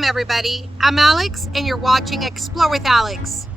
Welcome everybody, I'm Alex and you're watching Explore with Alex.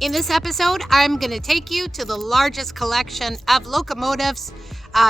In this episode, I'm going to take you to the largest collection of locomotives,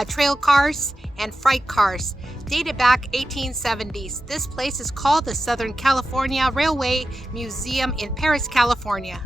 trail cars, and freight cars, dated back 1870s. This place is called the Southern California Railway Museum in Perris, California.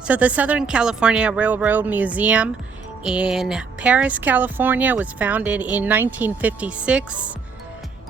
So the Southern California Railroad Museum in Perris, California was founded in 1956.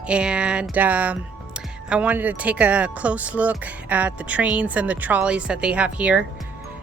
And I wanted to take a close look at the trains and the trolleys that they have here,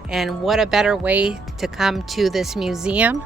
and what a better way to come to this museum.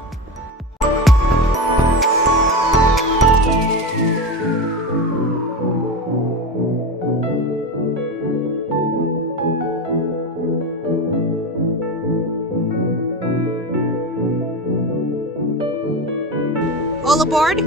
All aboard!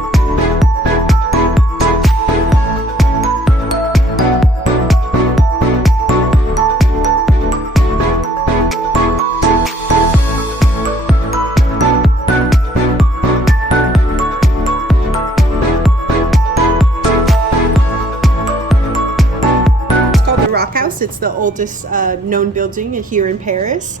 It's the oldest known building here in Paris.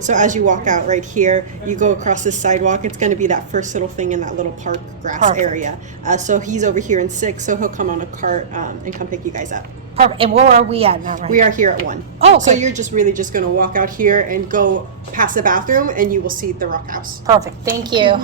So as you walk out right here, you go across this sidewalk. It's going to be that first little thing in that little park grass area. So he's over here in 6, so he'll come on a cart and come pick you guys up. Perfect. And where are we at now? Right? We are here at 1. Oh, so you're just really just going to walk out here and go past the bathroom, and you will see the rock house. Perfect. Thank you.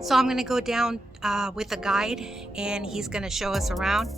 So I'm going to go down with a guide, and he's going to show us around.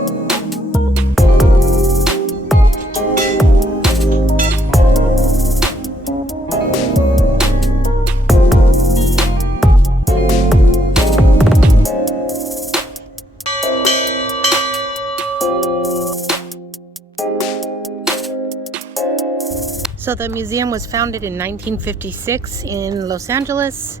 So the museum was founded in 1956 in Los Angeles,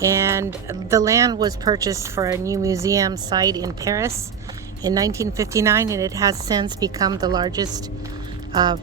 and the land was purchased for a new museum site in Paris in 1959, and it has since become the largest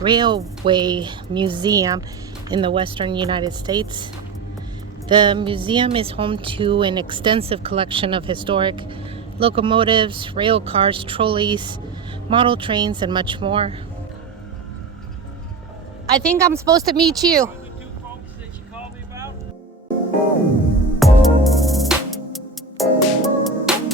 railway museum in the western United States. The museum is home to an extensive collection of historic locomotives, rail cars, trolleys, model trains, and much more. I think I'm supposed to meet you. The 2 folks that you called me about?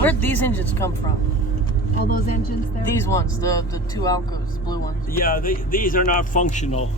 Where'd these engines come from? All those engines there? These ones, the 2 Alcos, the blue ones. Yeah, these are not functional.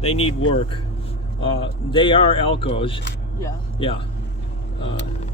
They need work. They are Alcos. Yeah. Yeah.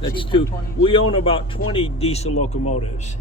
That's 2. We own about 20 diesel locomotives.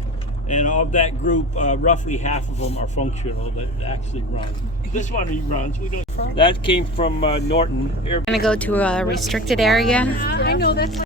And of that group, roughly half of them are functional that actually run. This one runs. We don't. That came from Norton. We're going to go to a restricted area. I know that's.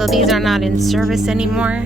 So these are not in service anymore.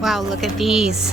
Wow, look at these.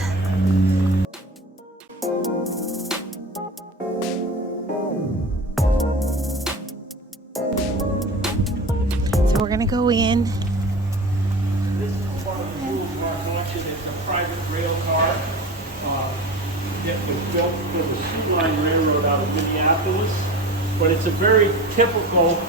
gonna go in. This is one of the jewels of our collection. It's a private rail car. It was built for the Sioux Line Railroad out of Minneapolis, but it's a very typical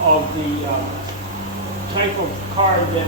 of the type of car that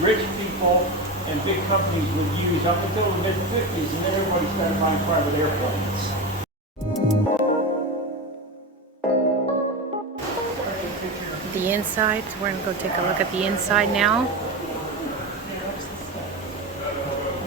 rich people and big companies would use up until the mid-50s, and then everybody started buying private airplanes. The inside, so we're gonna go take a look at the inside now.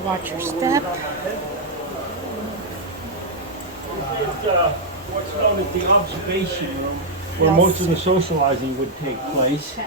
Watch your step. It's what's known as the observation room, where most of the socializing would take place.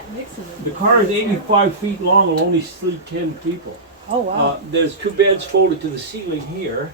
The car is 85 feet long and will only sleep 10 people. Oh wow. There's 2 beds folded to the ceiling here,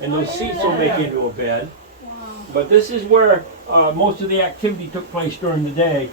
and those seats will make into a bed. But this is where most of the activity took place during the day.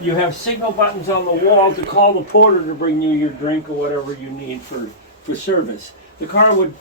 You have signal buttons on the wall to call the porter to bring you your drink or whatever you need for service. The car would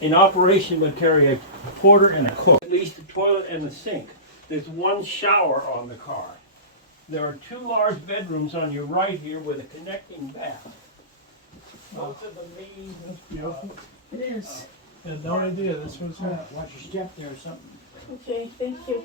in operation would carry a porter and a cook, at least a toilet and a sink. There's 1 shower on the car. There are 2 large bedrooms on your right here with a connecting bath. Those are the main. That's beautiful. It is. I had no idea this was here. Watch your step there or something. Okay, thank you.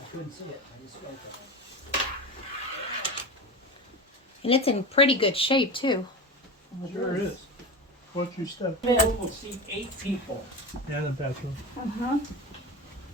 I couldn't see it. I just felt it. And it's in pretty good shape too. Sure is. Watch your step. Bed will seat 8 people. Yeah, the bathroom. Uh-huh.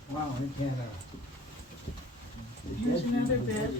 Wow, we can't. Here's another bed.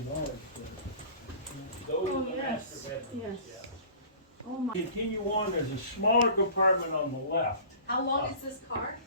Those Oh, are the yes, master bedrooms. yes. Yeah. Oh my. Continue on, there's a smaller compartment on the left. How long is this car?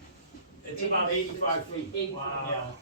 It's about 85 feet. Wow.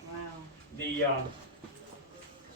The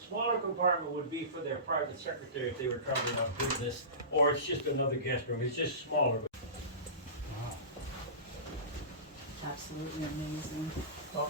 smaller compartment would be for their private secretary if they were traveling on business, or it's just another guest room. It's just smaller. Absolutely amazing. Oh,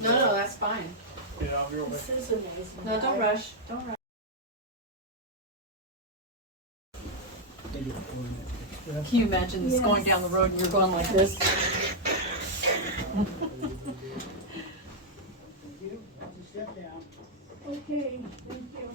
No, that's fine. Get out of your way. This is amazing. No, don't rush. Don't rush. Can you imagine this going down the road and you're going like this? Step down. Okay, thank you.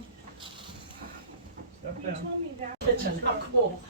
Step down. Told me that. Kitchen, how cool.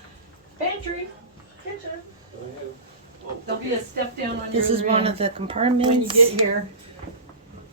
Pantry, kitchen. There'll be a step down on your This is other one end. of the When you compartments. get here,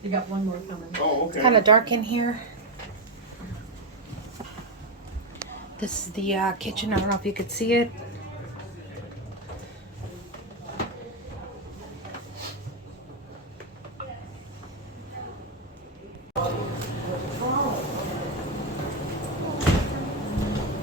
you got one more coming. Oh, It's kind of dark in here. This is the kitchen. I don't know if you could see it.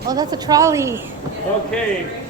Oh, that's a trolley. Okay,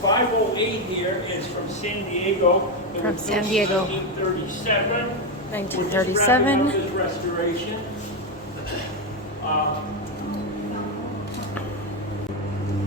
508 here is from San Diego. It From was San built Diego. 1937. 1937. We're just wrapping up this restoration.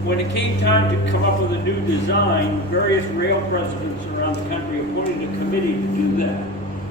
When it came time to come up with a new design, various rail presidents around the country appointed a committee to do that.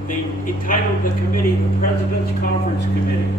They entitled the committee the President's Conference Committee.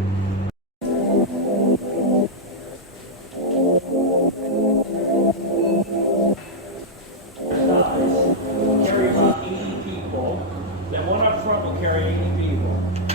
Carry about 80 people. That one up front will carry 80 people.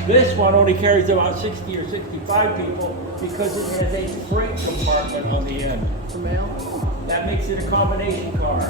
This one only carries about 60 or 65 people because it has a freight compartment on the end. For mail? That makes it a combination car.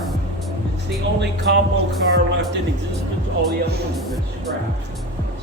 It's the only combo car left in existence. All the other ones have been scrapped.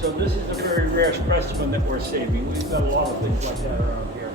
So this is a very rare specimen that we're saving. We've got a lot of things like that around here.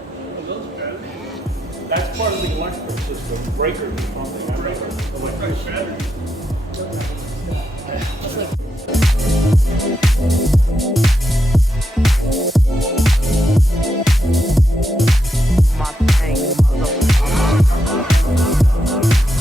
That's part of the electrical system. Breakers or something. Electric battery.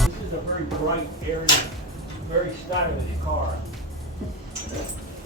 This is a very bright area, very stylish car.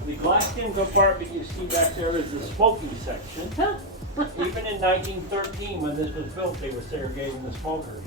The glass skin compartment you see back there is the smoking section. Even in 1913, when this was built, they were segregating the smokers.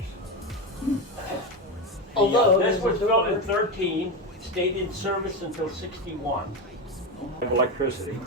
Although This was there's a built in door. 13, stayed in service until 61. Electricity.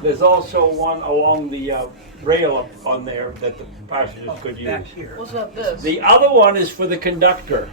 There's also one along the rail up on there that the passengers could use. What's up this? The other one is for the conductor.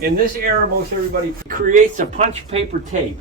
In this era, most everybody creates a punch paper tape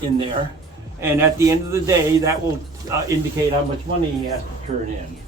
in there, and at the end of the day, that will indicate how much money he has to turn in.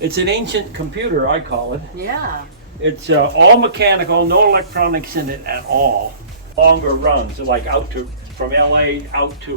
It's an ancient computer, I call it. Yeah. It's all mechanical, no electronics in it at all. Longer runs, like out to from LA out to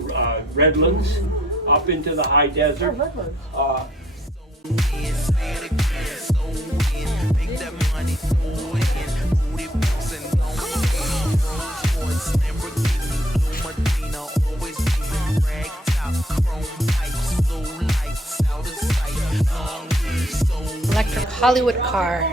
Redlands, up into the high desert. Electric Hollywood car.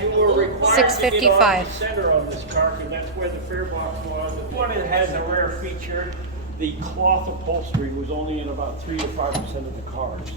You were required to get on $6.55. the center of this car, because that's where the fare box was. The one that has a rare feature, the cloth upholstery was only in about 3 to 5% of the cars.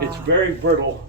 It's very brittle.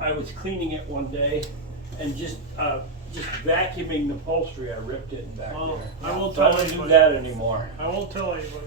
I was cleaning it one day, and just vacuuming the upholstery, I ripped it back Oh, there. I won't So I tell don't do anybody. that anymore. I won't tell anybody.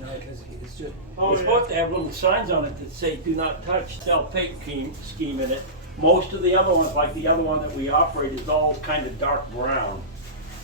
No, because it's just, Oh, It's yeah. supposed to have little signs on it that say "Do not touch." Self-paint scheme in it. Most of the other ones, like the other one that we operate, is all kind of dark brown.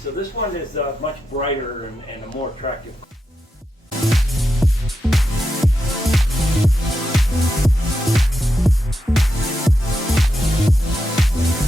So this one is much brighter and a more attractive.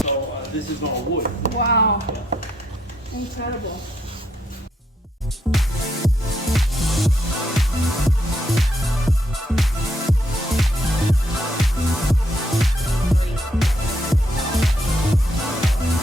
So this is all wood. Wow. Incredible.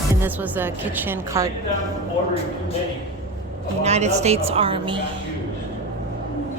And this was a kitchen cart. Ordering too many. United States Army.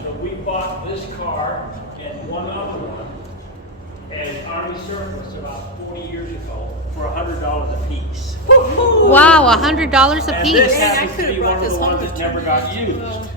So we bought this car and one other one as Army surplus about 40 years ago for $100 a piece. Wow, $100 a And this piece. happens to be one of the ones that never got used.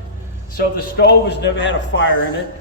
So the stove has never had a fire in it.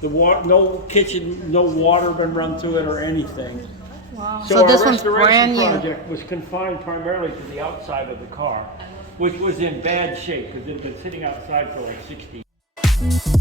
The no kitchen, no water been run through it or anything. Wow. So our this one's restoration brand new. project was confined primarily to the outside of the car, which was in bad shape because it had been sitting outside for like 60 years.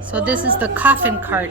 So this is the coffin cart.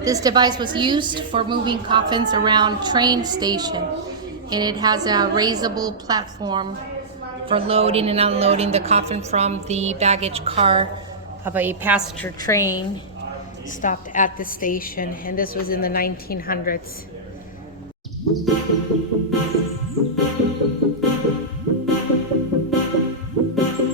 This device was used for moving coffins around train station, and it has a raisable platform for loading and unloading the coffin from the baggage car of a passenger train stopped at the station, and this was in the 1900s.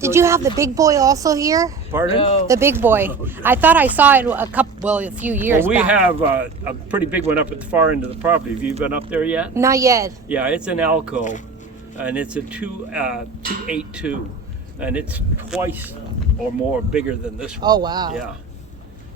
Did you have the big boy also here? Pardon? The big boy. I thought I saw it a few years Well, we back. have a pretty big one up at the far end of the property. Have you been up there yet? Not yet. Yeah, it's an Alco, and it's a 282, and it's twice or more bigger than this one. Oh, wow. Yeah.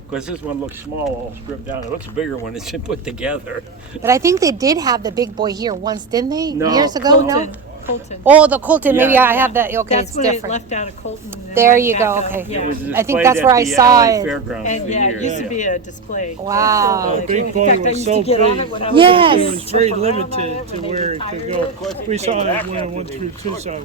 Because this one looks small, all stripped down. It looks bigger when it's put together. But I think they did have the big boy here once, didn't they? No, Years ago? No? Colton. Oh, the Colton. Maybe Yeah. I have that. Okay, That's it's when it different. left out of Colton. and There went you back go, up. okay. Yeah. It was I think displayed that's at where I the saw LA it. Fairgrounds And for yeah, it years. used to be a display. Wow. Really Big cool. boy In fact, I was used so to get on big. it when I was Yes. a kid It and was very jump around on limited it to when they where it could retired go. it. We saw back it when it after went they through Tucson,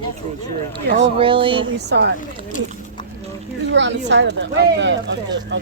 which was very Oh, So really? we saw it. We were on the side of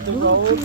the road,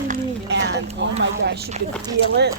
and oh my gosh, you could feel it.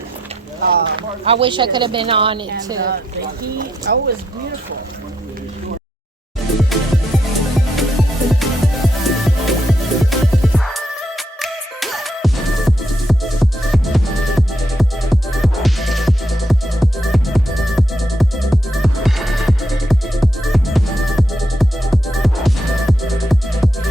I wish I could have been on it And too. the heat, oh, it was beautiful.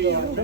key on it.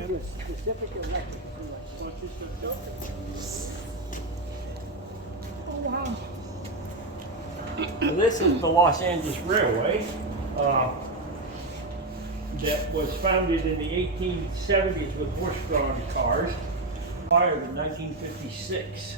And this is the Los Angeles Railway that was founded in the 1870s with horse-drawn cars, fired in 1956.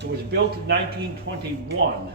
It was built in 1921,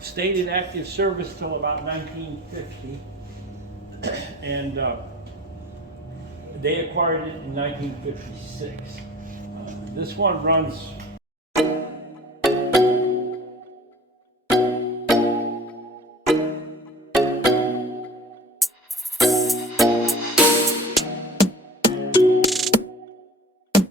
stayed in active service till about 1950, and they acquired it in 1956. This one runs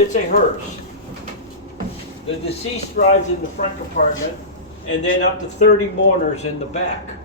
it's a hearse. The deceased rides in the front compartment and then up to 30 mourners in the back.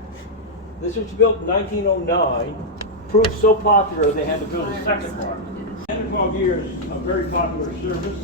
This was built in 1909, proved so popular they had to build a second one. 10 to 12 years, a very popular service.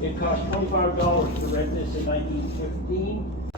It cost $25 to rent this in 1915.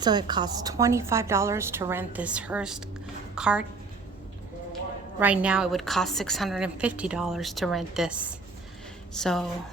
So it costs $25 to rent this hearse cart. Right now it would cost $650 to rent this. So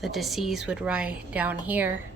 the deceased would ride down here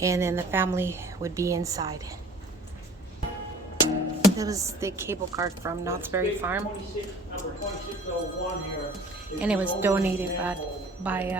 and then the family would be inside. It was the cable cart from Knott's Berry Farm, Number 2601 here. and it was donated by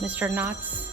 Mr. Knott's.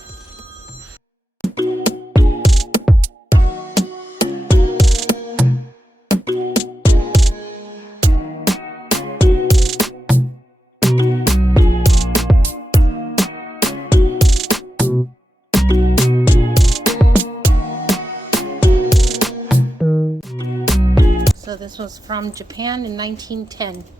So this was from Japan in 1910.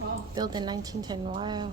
Wow. Built in 1910. Wow.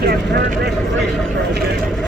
That's our current restoration project.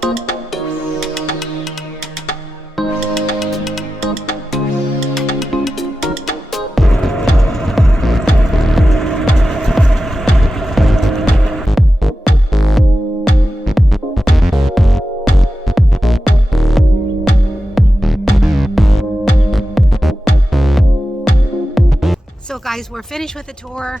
So guys, we're finished with the tour.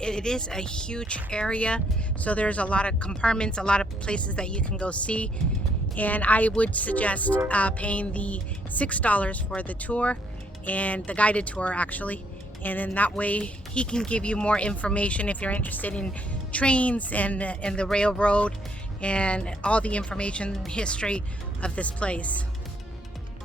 It is a huge area, so there's a lot of compartments, a lot of places that you can go see, and I would suggest paying the $6 for the tour, and the guided tour actually, and then that way he can give you more information if you're interested in trains and the railroad and all the information history of this place.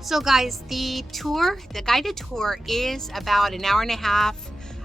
So guys, the guided tour is about an hour and a half,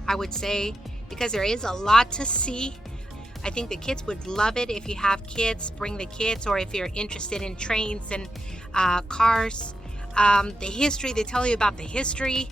I would say, because there is a lot to see. I think the kids would love it. If you have kids, bring the kids, or if you're interested in trains and cars. The history, they tell you about the history,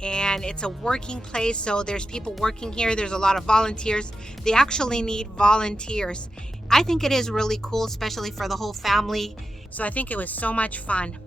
and it's a working place, so there's people working here. There's a lot of volunteers. They actually need volunteers. I think it is really cool, especially for the whole family. So I think it was so much fun.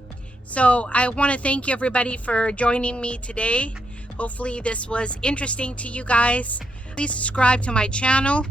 So I want to thank you everybody for joining me today. Hopefully this was interesting to you guys. Please subscribe to my channel.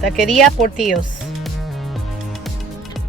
Taqueria Portillo's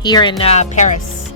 here in Perris.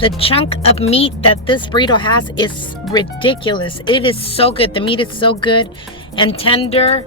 The chunk of meat that this burrito has is ridiculous. It is so good. The meat is so good and tender.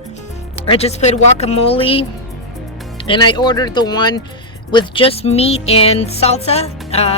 I just put guacamole, and I ordered the one with just meat and salsa,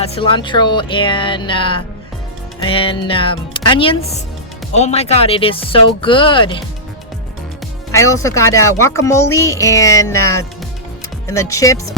cilantro, and onions. Oh my God, it is so good. I also got guacamole and the chips.